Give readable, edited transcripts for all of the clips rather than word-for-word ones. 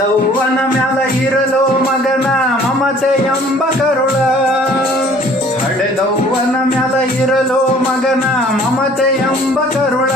ಹಡೆದವ್ವನ ಮ್ಯಾಲ ಇರಲು ಮಗನ ಮಮತೆ ಎಂಬ ಕರುಳ. ಹಡೆದವ್ವನ ಮ್ಯಾಲ ಇರಲು ಮಗನ ಮಮತೆ ಎಂಬ ಕರುಳ.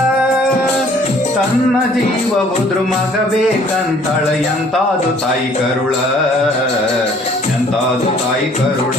ತನ್ನ ಜೀವ ಹೋದ್ರು ಮಗ ಬೇಕಂತಳ ಎಂತಾದು ತಾಯಿ ಕರುಳ. ಎಂತಾದು ತಾಯಿ ಕರುಳ.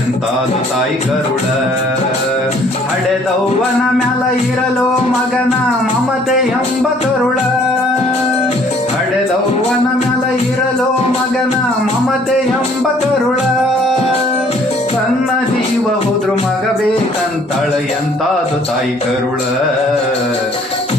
ಎಂತಾದು ತಾಯಿ ಕರುಳ. ಹಡೆದವ್ವನ ಮ್ಯಾಲ ಇರಲು ಮಗನ ಮಮತೆ ಎಂಬ ಕರುಳ. ಹಡೆದವ್ವನ ಮ್ಯಾಲ ಇರಲು ಮಗನ ಮಮತೆ ಎಂಬ ಕರುಳ. ತನ್ನ ಜೀವ ಹೋದ್ರು ಮಗ ಬೇಕಂತಳ ಎಂತಾದು ತಾಯಿ ಕರುಳ.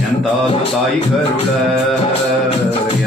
ಎಂತಾದು ತಾಯಿ ಕರುಳ.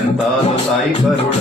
ಎಂತಾದು ತಾಯಿ ಕರುಳ.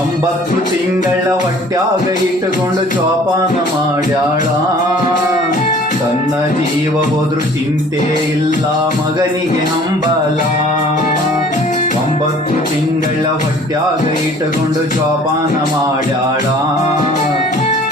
ಒಂಬತ್ತು ತಿಂಗಳ ಹೊಟ್ಯಾಗ ಇಟ್ಟುಕೊಂಡು ಜೋಪಾನ ಮಾಡ್ಯಾಳ. ತನ್ನ ಜೀವ ಹೋದ್ರು ಚಿಂತೆ ಇಲ್ಲ ಮಗನಿಗೆ ಹಂಬಲ. 9 ತಿಂಗಳ ಹೊಟ್ಯಾಗ ಇಟ್ಟುಕೊಂಡು ಜೋಪಾನ ಮಾಡ್ಯಾಳ.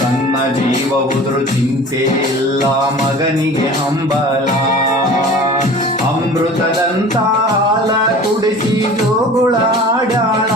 ತನ್ನ ಜೀವ ಹೋದ್ರು ಚಿಂತೆ ಇಲ್ಲ ಮಗನಿಗೆ ಹಂಬಲ. ಅಮೃತದಂತ ಹಾಲ ಕುಡಿಸಿ ಜೋಗುಳಾಡ್ಯಾಳ.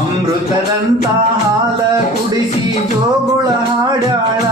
ಅಮೃತದಂತ ಹಾಲ ಕುಡಿಸಿ ಜೋಗುಳ ಹಾಡ್ಯಾಳ.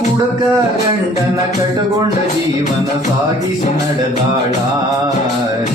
ಹುಡುಕ ಗಂಡನ ಕಟಗೊಂಡ ಜೀವನ ಸಾಗಿಸಿ ನಡೆದಾಳ.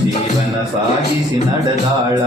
ಜೀವನ ಸಾಗಿಸಿ ನಡೆದಾಳ.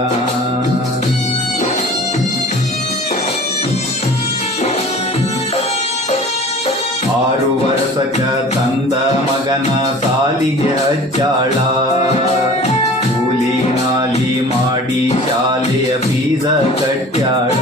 6 ವರ್ಷಕ್ಕ ತಂದ ಮಗನ ಸಾಲಿಗೆ ಹಚ್ಚಾಳ. ಕೂಲಿ ನಾಲಿ ಮಾಡಿ ಶಾಲೆಯ ಫೀಸ ಕಟ್ಟ್ಯಾಳ.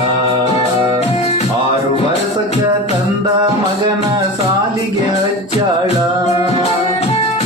6 ವರ್ಷಕ್ಕ ತಂದ ಮಗನ ಸಾಲಿಗೆ ಹಚ್ಚಾಳ.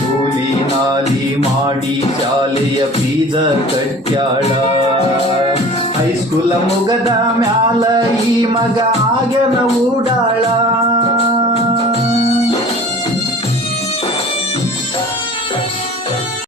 ಕೂಲಿ ನಾಲಿ ಮಾಡಿ ಶಾಲೆಯ ಫೀಸ ಕಟ್ಟ್ಯಾಳ. ಹೈಸ್ಕೂಲ ಮುಗದ ಮ್ಯಾಲ ಈ ಮಗ ಆಗ್ಯನ ಊಡಾಳ.